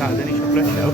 ساعدني شوف وحش قوي.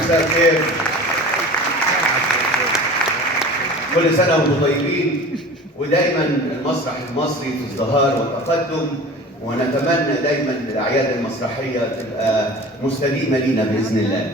مساء الخير. كل سنة وانتم طيبين، ودايما المسرح المصري في ازدهار وتقدم، ونتمنى دايما الأعياد المسرحية تبقى مستديمة لينا بإذن الله.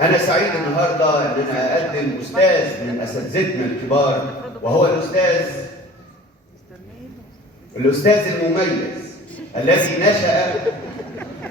أنا سعيد النهارده إن أنا أقدم أستاذ من أساتذتنا الكبار، وهو الأستاذ المميز الذي نشأ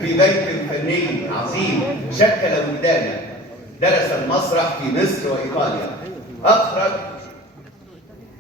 في بيت فني عظيم شكل وجدانه. درس المسرح في مصر وإيطاليا، أخرج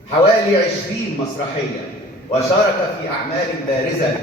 حوالي 20 مسرحية، وشارك في أعمال بارزة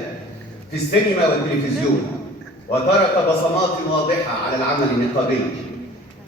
في السينما والتلفزيون، وترك بصمات واضحة على العمل النقابي.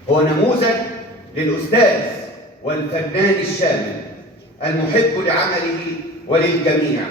هو نموذج للأستاذ والفنان الشامل المحب لعمله وللجميع.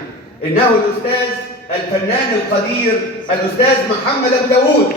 إنه الأستاذ الفنان القدير الأستاذ محمد أبو داوود.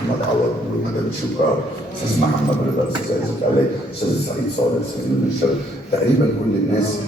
محمد عوض ومدام شكرا، استاذ محمد رضا، استاذ عزت علي، استاذ سعيد صالح، استاذ نور الشرق، تقريبا كل الناس.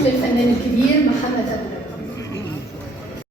للفنان الكبير محمد أبو داوود.